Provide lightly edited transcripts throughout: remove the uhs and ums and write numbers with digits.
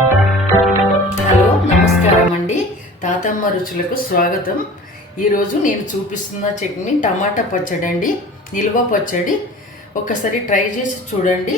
Hello, నమస్కారం అండి. తాతమ్మ రుచులకు స్వాగతం. ఈరోజు నేను చూపిస్తున్న చట్నీ టమాటా పచ్చడి అండి, నిల్వ పచ్చడి. ఒకసారి ట్రై చేసి చూడండి.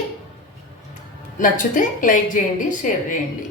నచ్చితే లైక్ చేయండి, షేర్ చేయండి.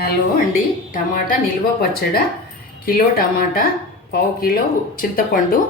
హలో అండి, టమాటా నిల్వ పచ్చడి. కిలో టమాటా, పావు కిలో చింతపండు,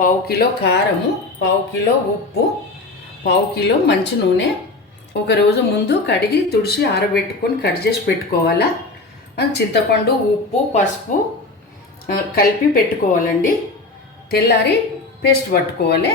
పావు కిలో కారము, పావు కిలో ఉప్పు, పావు కిలో మంచి నూనె. ఒకరోజు ముందు కడిగి తుడిచి ఆరబెట్టుకొని కట్ చేసి పెట్టుకోవాలా. చింతపండు, ఉప్పు, పసుపు కలిపి పెట్టుకోవాలండి. తెల్లారి పేస్ట్ పట్టుకోవాలి.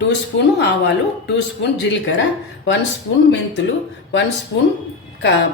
2 స్పూన్ ఆవాలు, 2 స్పూన్ జీలకర్ర, 1 స్పూన్ మెంతులు, 1 స్పూన్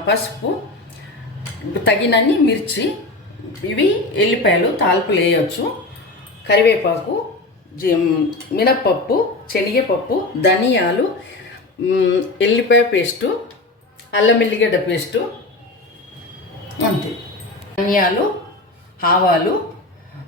పసుపు, తగినన్ని మిర్చి, ఇవి ఎల్లిపాయలు తాల్పులు వేయచ్చు, కరివేపాకు, మినప్పప్పు, శనగపప్పు, ధనియాలు, ఎల్లిపాయ పేస్టు, అల్లం ఎల్లిగడ్డ పేస్టు, అంతే. ధనియాలు, ఆవాలు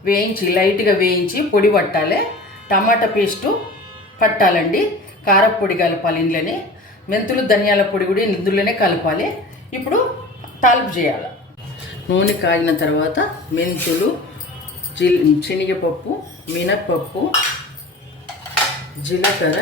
వేయించి లైట్గా వేయించి పొడి పట్టాలి. టమాటా పేస్టు పట్టాలండి. కారపొడి కలపాలి ఇందులోనే. మెంతులు ధనియాల పొడి కూడా ఇందులోనే కలపాలి. ఇప్పుడు తాలింపు చేయాలి. నూనె కాగిన తర్వాత మెంతులు, శనగపప్పు, మినప్పప్పు, జీలకర్ర,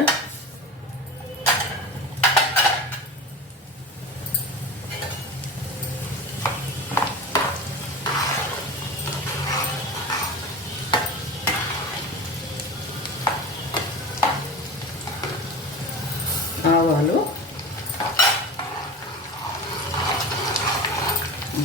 ఆవాలు,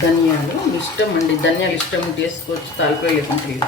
ధనియాలు. ఇష్టం అండి, ధనియాలు ఇష్టం ఉంటే వేసుకోవచ్చు, తాలిపై లేకుంటే.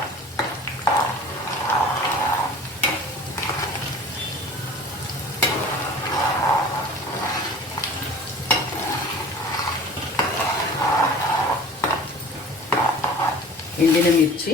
ఎండిన మిర్చి,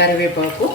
కరివేపాకు,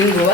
ఇంగువ,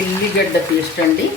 ఎల్లిగడ్డ పేస్ట్ అండి,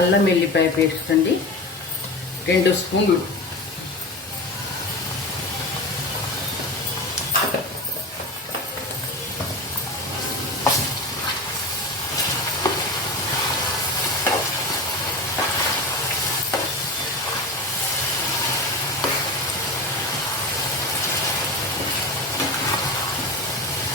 అల్లం ఎల్లిపాయ పేస్ట్ అండి 2 స్పూన్లు,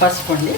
పసుపు అండి,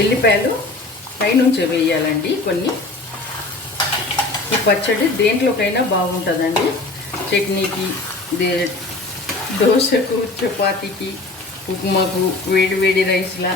ఎల్లిపాయలు పైనుంచి వేయాలండి కొన్ని. ఈ పచ్చడి దేంట్లోకైనా బాగుంటుందండి. చట్నీకి, దోశకు, చపాతీకి, ఉప్మాకు, వేడి వేడి రైస్లా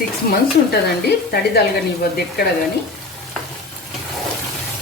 6 months ఉంటుందండి. తడిదలగనివ్వద్దు ఎక్కడ కానీ.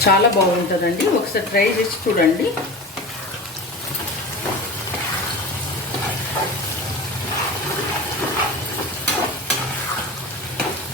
చాలా బాగుంటుందండి. ఒకసారి ట్రై చేసి చూడండి.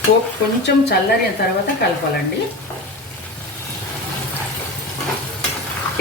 పోపు కొంచెం చల్లారిన తర్వాత కలపాలండి.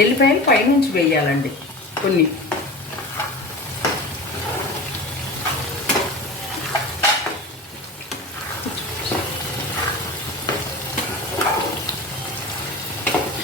ఎల్లిపాయలు పైనుంచి వేయాలండి కొన్ని.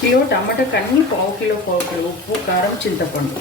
కిలో టమాటాకి అన్నీ పావు కిలో ఉప్పు, కారం, చింతపండు,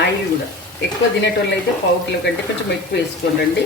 ఆయిల్ కూడా. ఎక్కువ తినేటోళ్ళు అయితే పావు కిలో కంటే కొంచెం ఎక్కువ వేసుకోండి.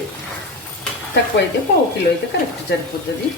తక్కువ అయితే పావు కిలో అయితే కరెక్ట్ సరిపోతుంది.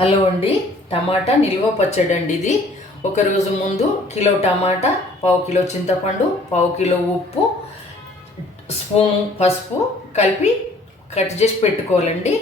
హలో అండి, టమాటా నిల్వ పచ్చడి అండి ఇది. ఒక రోజు ముందు కిలో టమాటా, పావు కిలో చింతపండు, పావు కిలో ఉప్పు, స్పూన్ పసుపు కలిపి కట్ చేసి పెట్టుకోవాలండి.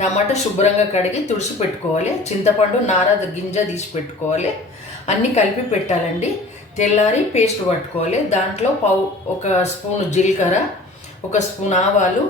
టమాటా శుభ్రంగా కడిగి తుడిచి పెట్టుకోవాలి. చింతపండు నార గింజ తీసి పెట్టుకోవాలి. అన్నీ కలిపి పెట్టాలండి. తెల్లారి పేస్ట్ పట్టుకోవాలి. దాంట్లో ఒక స్పూను జీలకర్ర, ఒక స్పూన్ ఆవాలు,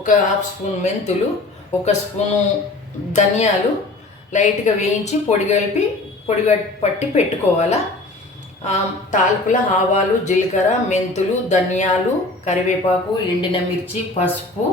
ఒక హాఫ్ స్పూన్ మెంతులు, ఒక స్పూను ధనియాలు లైట్గా వేయించి పొడి పట్టి పెట్టుకోవాలా. తాల్పుల ఆవాలు, జీలకర్ర, మెంతులు, ధనియాలు, కరివేపాకు, ఎండిన మిర్చి, పసుపు,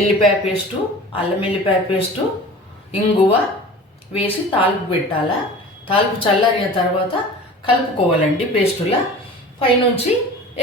ఎల్లిపాయ పేస్టు, అల్లం వెల్లిపాయ పేస్టు, ఇంగువ వేసి తాలింపు పెట్టాలా. తాలింపు చల్లారిన తర్వాత కలుపుకోవాలండి. పేస్టులా పైనుంచి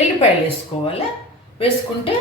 ఎల్లిపాయలు వేసుకుంటే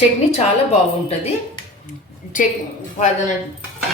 చట్నీ చాలా బాగుంటుంది.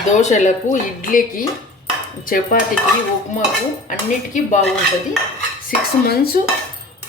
దోశలకు, ఇడ్లీకి, చపాతీకి, ఉప్మాకు అన్నిటికీ బాగుంటుంది. 6 months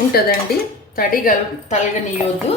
ఉంటుందండి. తలగనియొద్దు,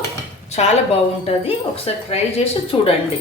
చాలా బాగుంటుంది. ఒకసారి ట్రై చేసి చూడండి.